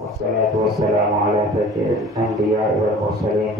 والصلاة والسلام على سيد الأنبياء والمرسلين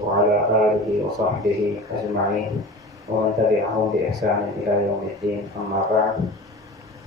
وعلى آله وصحبه أجمعين ومن تبعهم بإحسان إلى يوم الدين. أما بعد،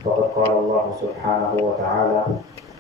فقد قال الله سبحانه وتعالى: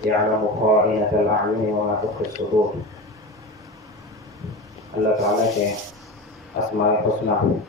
يعلم خائنة الأعين وما تخفي الصدور. اللہ تعالیٰ کے اسماء الحسنی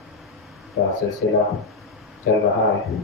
کا سلسلہ چل رہا ہے.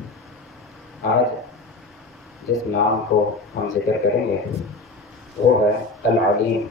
آج جس نام کو ہم ذکر کریں گے وہ ہے العلیم.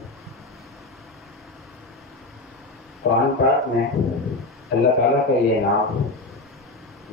قرآن پاک میں اللہ تعالیٰ کا یہ نام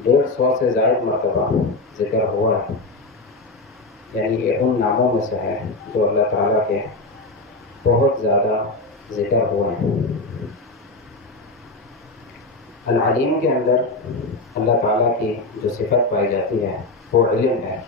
150 سے زائد مرتبہ ذکر ہوا ہے، یعنی یہ ان ناموں میں سے ہے جو اللہ تعالیٰ کے بہت زیادہ ذکر ہوئے ہیں. العلیم کے اندر اللہ تعالیٰ کی جو صفت پائی جاتی ہے وہ علم ہے،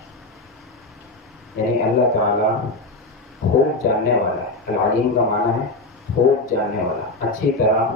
یعنی اللہ تعالیٰ خوب جاننے والا ہے. العلیم کا معنی ہے خوب جاننے والا، اچھی طرح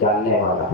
جاننے والا.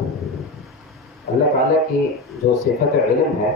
اللہ تعالیٰ کی جو صفت علم ہے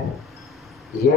یہ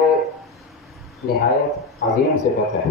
نہایت عظیم صفت ہے،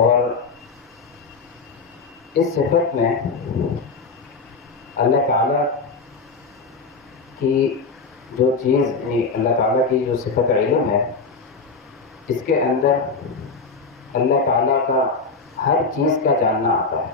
اور اس صفت میں اللہ تعالیٰ کی جو چیز، یعنی اللہ تعالیٰ کی جو صفت علم ہے، اس کے اندر اللہ تعالیٰ کا ہر چیز کا جاننا آتا ہے،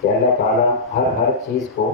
کہ اللہ تعالیٰ ہر چیز کو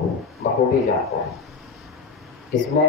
بخوبی جانتا ہے. اس میں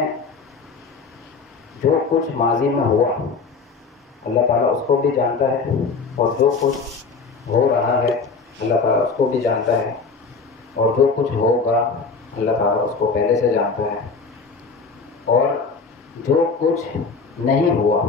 جو کچھ ماضی میں ہوا اللہ تعالیٰ اس کو بھی جانتا ہے، اور جو کچھ ہو رہا ہے اللہ تعالیٰ اس کو بھی جانتا ہے، اور جو کچھ ہوگا اللہ تعالیٰ اس کو پہلے سے جانتا ہے، اور جو کچھ نہیں ہوا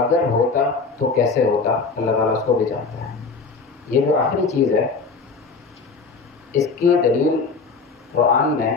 اگر ہوتا تو کیسے ہوتا اللہ تعالیٰ اس کو بھی جانتا ہے. یہ جو آخری چیز ہے اس کی دلیل قرآن میں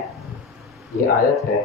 یہ آیت ہے: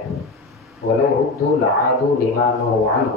وَلَوْ رُدُّوا لَعَادُوا لِمَا نُهُوا عَنْهُ،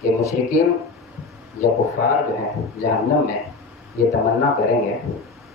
کہ مشرکین یا کفار جو ہیں جہنم میں یہ تمنا کریں گے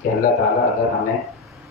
کہ اللہ تعالیٰ اگر ہمیں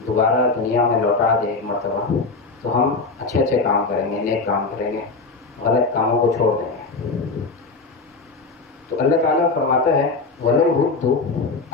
دوبارہ دنیا میں لوٹا دے ایک مرتبہ تو ہم اچھے کام کریں گے، نیک کام کریں گے، غلط کاموں کو چھوڑ دیں گے. تو اللہ تعالیٰ فرماتا ہے وَلَوْ رُدُّوا،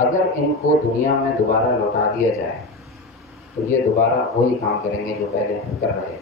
اگر ان کو دنیا میں دوبارہ لوٹا دیا جائے تو یہ دوبارہ وہی کام کریں گے جو پہلے کر رہے تھے.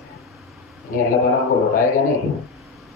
یعنی اللہ تعالیٰ ان کو لوٹائے گا نہیں،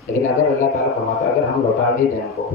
لیکن اگر اللہ تعالیٰ فرماتا ہے اگر ہم لوٹا بھی دیں ان کو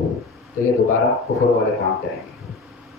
تو یہ دوبارہ کفر والے کام کریں گے.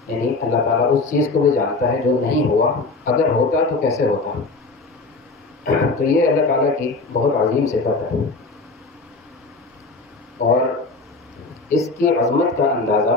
یعنی اللہ تعالیٰ اس چیز کو بھی جانتا ہے جو نہیں ہوا، اگر ہوتا تو کیسے ہوتا. تو یہ اللہ تعالیٰ کی بہت عظیم صفت ہے، اور اس کی عظمت کا اندازہ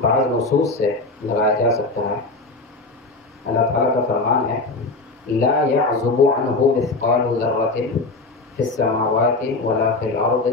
بعض نصوص سے لگایا جا سکتا ہے. اللہ تعالیٰ کا فرمان ہے: لا يعزب عنه مثقال ذرة في السماوات ولا في الأرض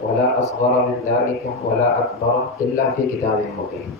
ولا أصغر من ذلك ولا أكبر إلا في كتاب مبين.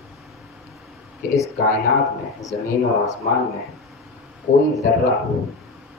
کہ اس کائنات میں، زمین اور آسمان میں کوئی ذرہ،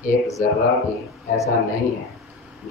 ایک ذرہ بھی ایسا نہیں ہے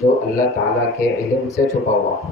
جو اللہ تعالیٰ کے علم سے چھپا ہوا ہو.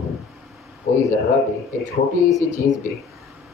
کوئی ذرہ بھی، ایک چھوٹی سی چیز بھی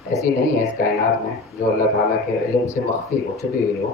ایسی نہیں ہے اس کائنات میں جو اللہ تعالیٰ کے علم سے مخفی ہو، چھپی ہوئی ہو.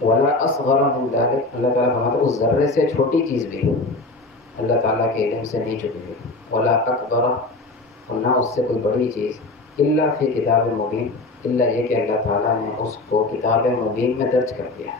ولا اصغر من ذلك، اللہ تعالیٰ فرماتا ہے اس ذرے سے چھوٹی چیز بھی اللہ تعالیٰ کے علم سے نہیں چھپی ہوئی. ولا اکبر، اور نہ اس سے کوئی بڑی چیز، الا فی کتاب مبین، الا یہ کہ اللہ تعالیٰ نے اس کو کتاب مبین میں درج کر دیا.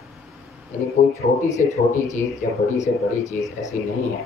یعنی کوئی چھوٹی سے چھوٹی چیز یا بڑی سے بڑی چیز ایسی نہیں ہے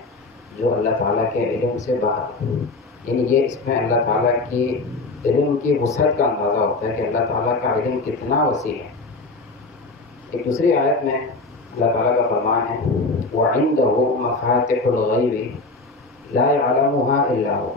جو اللہ تعالیٰ کے علم سے باہر. یعنی یہ اس میں اللہ تعالیٰ کی علم کی وسعت کا اندازہ ہوتا ہے کہ اللہ تعالیٰ کا علم کتنا وسیع ہے. ایک دوسری آیت میں اللہ تعالیٰ کا فرمان ہے: وَعِندَهُ مَفَاتِحُ الْغَيْبِ لَا يَعْلَمُهَا إِلَّا هُوَ،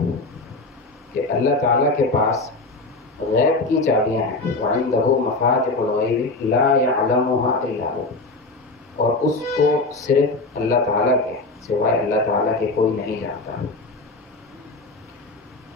کہ اللہ تعالیٰ کے پاس غیب کی چابیاں ہیں. وَعِندَهُ مَفَاتِحُ الْغَيْبِ لَا يَعْلَمُهَا إِلَّا هُوَ، اور اس کو صرف اللہ تعالیٰ کے سوائے اللہ تعالیٰ کے کوئی نہیں جانتا.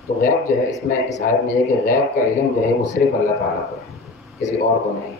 تو غیب جو ہے اس میں، اس آیت میں یہ کہ غیب کا علم جو ہے وہ صرف اللہ تعالیٰ کو ہے، کسی اور کو نہیں.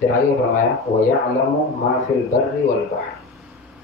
پھر آگے فرمایا وَيَعْلَمُ مَا فِي الْبَرِّ وَالْبَحْرِ،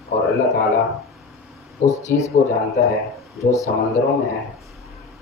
اور اللہ تعالیٰ اس چیز کو جانتا ہے جو سمندروں میں ہے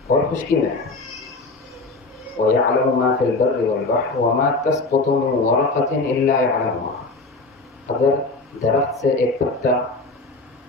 اور خشکی میں ہے. وَيَعْلَمُ مَا فِي الْبَرِّ وَالْبَحْرِ وَمَا تَسْقُطُ مِنْ وَرَقَةٍ إِلَّا يَعْلَمُهَا، اگر درخت سے ایک پتا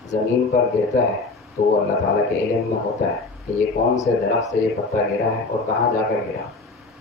زمین پر گرتا ہے تو وہ اللہ تعالیٰ کے علم میں ہوتا ہے، کہ یہ کون سے درخت سے یہ پتا گرا ہے اور کہاں جا کر گرا.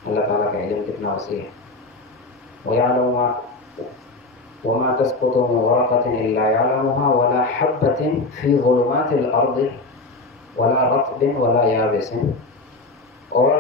اللہ تعالیٰ کا علم کتنا وسیع ہے. وَيَعْلَمُ وَمَا تَسْقُطُ مِنْ وَرَقَةٍ إِلَّا يَعْلَمُهَا وَلَا حَبَّةٍ فِي ظُلُمَاتِ الْأَرْضِ وَلَا رَطْبٍ وَلَا يَابِسٍ. اور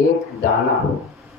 ایک دانہ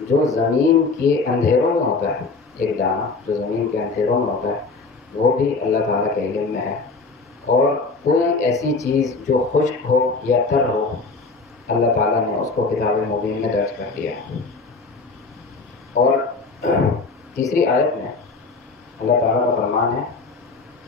جو زمین کے اندھیروں میں ہوتا ہے، ایک دانہ جو زمین کے اندھیروں میں ہوتا ہے وہ بھی اللہ تعالیٰ کے علم میں ہے. اور کوئی ایسی چیز جو خشک ہو یا تر ہو اللہ تعالیٰ نے اس کو کتاب مبین میں درج کر دیا. اور تیسری آیت میں اللہ تعالیٰ کا فرمان ہے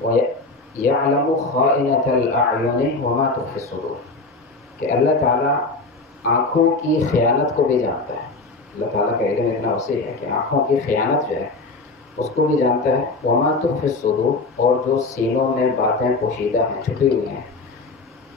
وَيَعْلَمُ خَائِنَةَ الْأَعْيُنِ وَمَا تُخْفِي الصُّدُورُ، کہ اللہ تعالیٰ آنکھوں کی خیانت کو بھی جانتا ہے. اللہ تعالیٰ کا علم اتنا وسیع ہے کہ آنکھوں کی خیانت جو ہے اس کو بھی جانتا ہے. وَمَا تُخْفِي الصُّدُورُ، اور جو سینوں میں باتیں پوشیدہ ہیں، چھپی ہوئی ہیں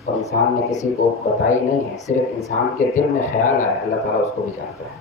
اور انسان نے کسی کو بتائی نہیں ہے، صرف انسان کے دل میں خیال آیا، اللہ تعالیٰ اس کو بھی جانتا ہے.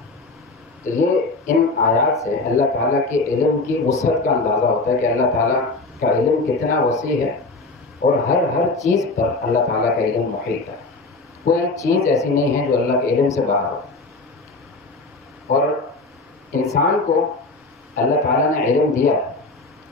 تو یہ ان آیات سے اللہ تعالیٰ کے علم کی وسعت کا اندازہ ہوتا ہے کہ اللہ تعالیٰ کا علم کتنا وسیع ہے اور ہر چیز پر اللہ تعالیٰ کا علم محیط ہے. کوئی چیز ایسی نہیں ہے جو اللہ کے علم سے باہر ہو. اور انسان کو اللہ تعالیٰ نے علم دیا،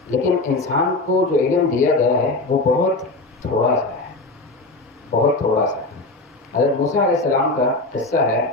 لیکن انسان کو جو علم دیا گیا ہے وہ بہت تھوڑا سا ہے، بہت تھوڑا سا ہے. حضرت موسیٰ علیہ السلام کا قصہ ہے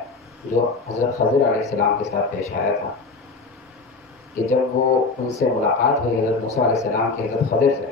جو حضرت خضر علیہ السلام کے ساتھ پیش آیا تھا کہ جب وہ ان سے ملاقات ہوئی حضرت موسیٰ علیہ السلام کی حضرت خضر سے،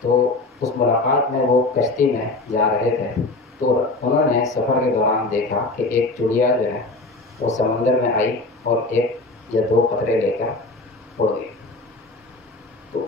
تو اس ملاقات میں وہ کشتی میں جا رہے تھے تو انہوں نے سفر کے دوران دیکھا کہ ایک چڑیا جو ہے وہ سمندر میں آئی اور ایک یا دو قطرے لے کر اڑ گئی. تو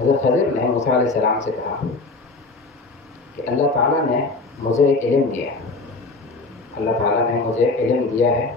حضرت خضر نے موسیٰ علیہ السلام سے کہا کہ اللہ تعالیٰ نے مجھے ایک علم دیا ہے، اللہ تعالیٰ نے مجھے علم دیا ہے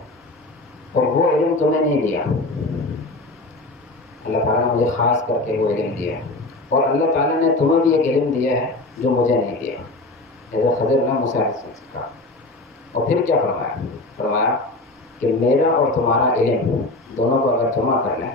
اور وہ علم تمہیں نہیں دیا. اللہ تعالیٰ نے مجھے خاص کر کے وہ علم دیا اور اللہ تعالیٰ نے تمہیں بھی ایک علم دیا ہے جو مجھے نہیں دیا. حضرت خضر نے موسیٰ علیہ السلام سے کہا. اور پھر کیا فرمایا کہ میرا اور تمہارا علم دونوں کو اگر جمع کر لیں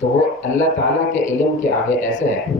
تو وہ اللہ تعالیٰ کے علم کے آگے ایسے ہے،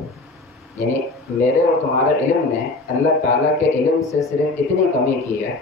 یعنی میرے اور تمہارے علم نے اللہ تعالیٰ کے علم سے صرف اتنی کمی کی ہے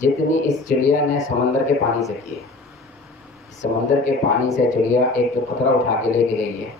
جتنی اس چڑیا نے سمندر کے پانی سے کی ہے. سمندر کے پانی سے چڑیا ایک جو قطرہ اٹھا کے لے کے گئی ہے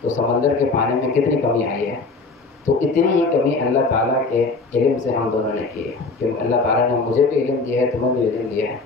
تو سمندر کے پانی میں کتنی کمی آئی ہے، تو اتنی ہی کمی اللہ تعالیٰ کے علم سے ہم دونوں نے کی ہے. کیونکہ اللہ تعالیٰ نے مجھے بھی علم دیا ہے، تمہیں بھی علم دیا ہے،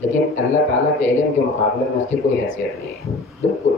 لیکن اللہ تعالیٰ کے علم کے مقابلے میں اس کی کوئی حیثیت نہیں ہے بالکل.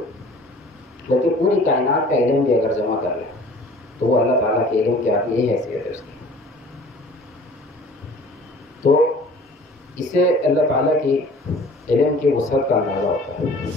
لیکن پوری کائنات کا علم بھی اگر جمع کر لیں تو وہ اللہ تعالیٰ کے علم کے آگے یہی حیثیت ہے اس کی. تو اسے اللہ تعالیٰ کی علم کی وسعت کا اندازہ ہوتا ہے.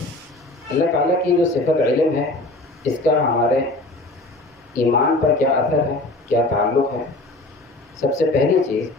اللہ تعالیٰ کی جو صفت علم ہے اس کا ہمارے ایمان پر کیا اثر ہے، کیا تعلق ہے. سب سے پہلی چیز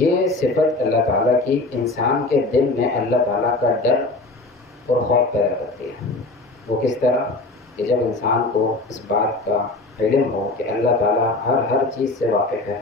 یہ صفت اللہ تعالیٰ کی انسان کے دل میں اللہ تعالیٰ کا ڈر اور خوف پیدا کرتی ہے. وہ کس طرح کہ جب انسان کو اس بات کا علم ہو کہ اللہ تعالیٰ ہر چیز سے واقف ہے،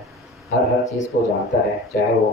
ہر چیز کو جانتا ہے، چاہے وہ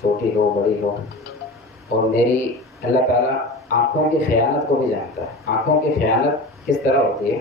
چھوٹی ہو بڑی ہو. اور میری اللہ تعالیٰ آنکھوں کی خیانت کو بھی جانتا ہے. آنکھوں کی خیانت کس طرح ہوتی ہے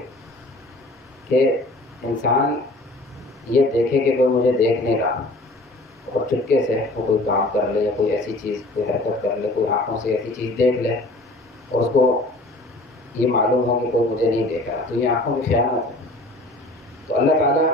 کہ انسان یہ دیکھے کہ کوئی مجھے دیکھ نہیں رہا اور چپکے سے وہ کوئی کام کر لے یا کوئی ایسی چیز کوئی حرکت کر لے، کوئی آنکھوں سے ایسی چیز دیکھ لے اور اس کو یہ معلوم ہو کہ کوئی مجھے نہیں دیکھ رہا، تو یہ آنکھوں کی خیانت ہے. تو اللہ تعالیٰ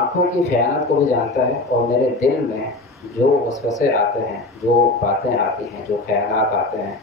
آنکھوں کی خیانت کو بھی جانتا ہے اور میرے دل میں جو وسوسے آتے ہیں، جو باتیں آتی ہیں، جو خیالات آتے ہیں،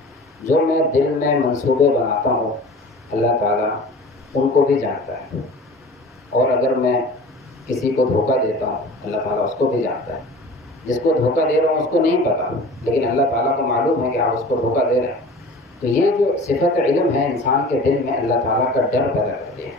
جو میں دل میں منصوبے بناتا ہوں، اللہ تعالیٰ ان کو بھی جانتا ہے. اور اگر میں کسی کو دھوکہ دیتا ہوں اللہ تعالیٰ اس کو بھی جانتا ہے. جس کو دھوکہ دے رہا ہوں اس کو نہیں پتا، لیکن اللہ تعالیٰ کو معلوم ہے کہ آپ اس کو دھوکہ دے رہے ہیں. تو یہ جو صفت علم ہے انسان کے دل میں اللہ تعالیٰ کا ڈر پیدا کرتی ہے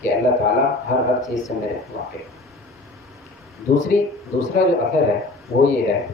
کہ اللہ تعالیٰ ہر چیز سے میرے واقف. دوسرا جو اثر ہے وہ یہ ہے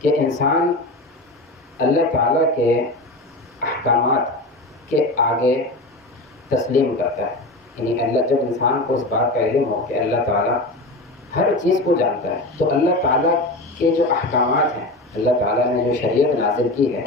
کہ انسان اللہ تعالیٰ کے احکامات کے آگے تسلیم کرتا ہے. یعنی جب انسان کو اس بات کا علم ہو کہ اللہ تعالیٰ ہر چیز کو جانتا ہے تو اللہ تعالیٰ کے جو احکامات ہیں، اللہ تعالیٰ نے جو شریعت نازل کی ہے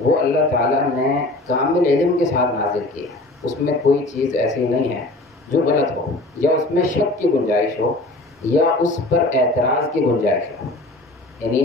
وہ اللہ تعالیٰ نے کامل علم کے ساتھ نازل کی ہے. اس میں کوئی چیز ایسی نہیں ہے جو غلط ہو یا اس میں شک کی گنجائش ہو یا اس پر اعتراض کی گنجائش ہو. یعنی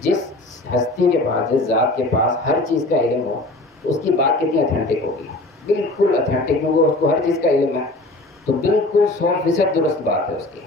جس ہستی کے پاس، جس ذات کے پاس ہر چیز کا علم ہو تو اس کی بات کتنی اتھینٹک ہوگی، بالکل اتھینٹک، کیونکہ اس کو ہر چیز کا علم ہے تو بالکل 100% درست بات ہے اس کی،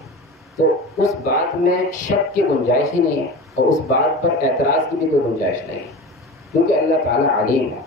تو اس بات میں شک کی گنجائش ہی نہیں ہے اور اس بات پر اعتراض کی بھی کوئی گنجائش نہیں ہے، کیونکہ اللہ تعالیٰ علیم ہے۔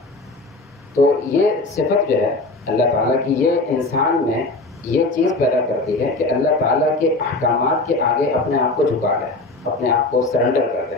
تو یہ صفت جو ہے اللہ تعالیٰ کی، یہ انسان میں یہ چیز پیدا کرتی ہے کہ اللہ تعالیٰ کے احکامات کے آگے اپنے آپ کو جھکا دے، اپنے آپ کو سرنڈر کر دے،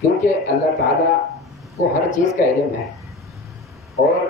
کیونکہ اللہ تعالیٰ کو ہر چیز کا علم ہے۔ اور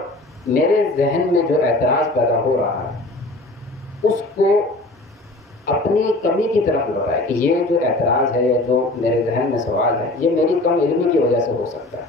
میرے ذہن میں جو اعتراض پیدا ہو رہا ہے اس کو اپنی کمی کی طرف لوٹائے کہ یہ جو اعتراض ہے یا جو میرے ذہن میں سوال ہے یہ میری کم علمی کی وجہ سے ہو سکتا ہے۔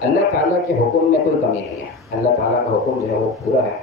اللہ تعالیٰ کے حکم میں کوئی کمی نہیں ہے، اللہ تعالیٰ کا حکم جو ہے وہ پورا ہے۔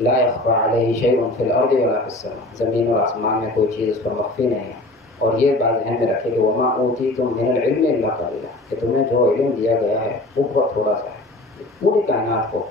لا يخفى علیہ شیء فی الارض ولا فی السماء، زمین اور آسمان میں کوئی چیز اس پر مخفی نہیں ہے۔ اور یہ بات ذہن میں رکھے کہ وما اوتیتم من العلم الا قلیلا، کہ تمہیں جو علم دیا گیا ہے وہ بہت تھوڑا سا ہے، پوری کائنات کو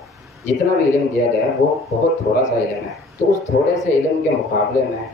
جتنا بھی علم دیا گیا ہے وہ بہت تھوڑا سا علم ہے، تو اس تھوڑے سے علم کے مقابلے میں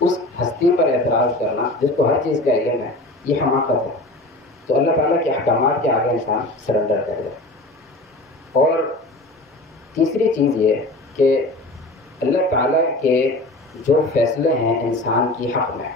اس ہستی پر اعتراض کرنا جس کو ہر چیز کا علم ہے یہ حماقت ہے۔ تو اللہ تعالیٰ کے احکامات کے آگے انسان سرنڈر کر دے۔ اور تیسری چیز یہ کہ اللہ تعالیٰ کے جو فیصلے ہیں انسان کی حق میں،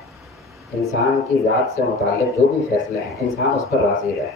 انسان کی ذات سے متعلق جو بھی فیصلے ہیں انسان اس پر راضی رہے،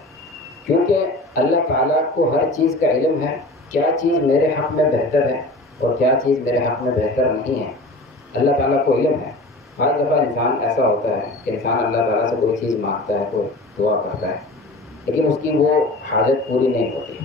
کیونکہ اللہ تعالیٰ کو ہر چیز کا علم ہے، کیا چیز میرے حق میں بہتر ہے اور کیا چیز میرے حق میں بہتر نہیں ہے، اللہ تعالیٰ کو علم ہے۔ ہر دفعہ انسان ایسا ہوتا ہے کہ انسان اللہ تعالیٰ سے کوئی چیز مانگتا ہے، کوئی دعا کرتا ہے، لیکن اس کی وہ حاجت پوری نہیں ہوتی،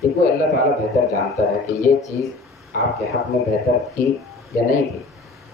کیونکہ اللہ تعالیٰ بہتر جانتا ہے کہ یہ چیز آپ کے حق میں بہتر تھی یا نہیں تھی۔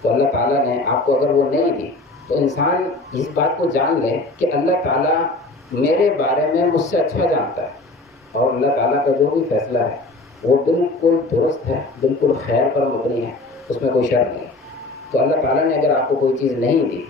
تو اللہ تعالیٰ نے آپ کو اگر وہ نہیں دی تو انسان اس بات کو جان لے کہ اللہ تعالیٰ میرے بارے میں مجھ سے اچھا جانتا ہے، اور اللہ تعالیٰ کا جو بھی فیصلہ ہے وہ بالکل درست ہے، بالکل خیر پر مبنی ہے، اس میں کوئی شر نہیں۔ تو اللہ تعالیٰ نے اگر آپ کو کوئی چیز نہیں دی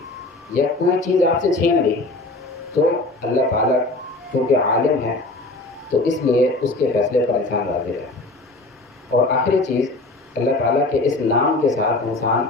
یا کوئی چیز آپ سے چھین لی تو اللہ تعالیٰ کیونکہ عالم ہے تو اس لیے اس کے فیصلے پر انسان راضی رہے۔ اور آخری چیز، اللہ تعالیٰ کے اس نام کے ساتھ انسان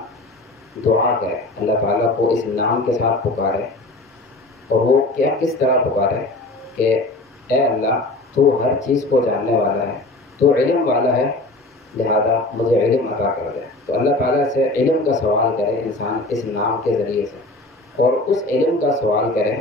دعا کرے، اللہ تعالیٰ کو اس نام کے ساتھ پکارے، اور وہ کس طرح پکارے کہ اے اللہ تو ہر چیز کو جاننے والا ہے، تو علم والا ہے، لہذا مجھے علم عطا کر دے۔ تو اللہ تعالیٰ سے علم کا سوال کرے انسان اس نام کے ذریعے سے، اور اس علم کا سوال کرے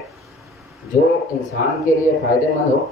جو انسان کے لیے فائدہ مند ہو،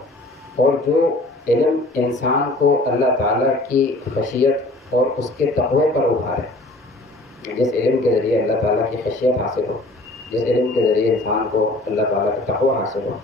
اور جو علم انسان کو اللہ تعالیٰ کی خشیت اور اس کے تقوی پر ابھارے، جس علم کے ذریعے اللہ تعالیٰ کی خشیت حاصل ہو، جس علم کے ذریعے انسان کو اللہ تعالیٰ کا تقوی حاصل ہو،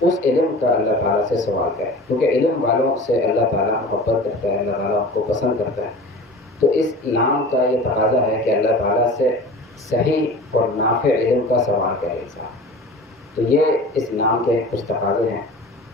اس علم کا اللہ تعالیٰ سے سوال کرے، کیونکہ علم والوں سے اللہ تعالیٰ محبت کرتا ہے، اللہ تعالیٰ کو پسند کرتا ہے۔ تو اس نام کا یہ تقاضا ہے کہ اللہ تعالیٰ سے صحیح اور نافع علم کا سوال کرے انسان۔ تو یہ اس نام کے کچھ تقاضے ہیں۔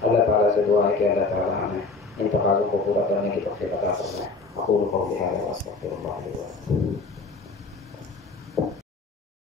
اللہ تعالیٰ سے دعا ہے کہ اللہ تعالیٰ ہمیں ان تقاضوں کو پورا کرنے کی توفیق عطا فرمائے۔ اقول قولی ھذا واستغفر اللہ لي ولکم۔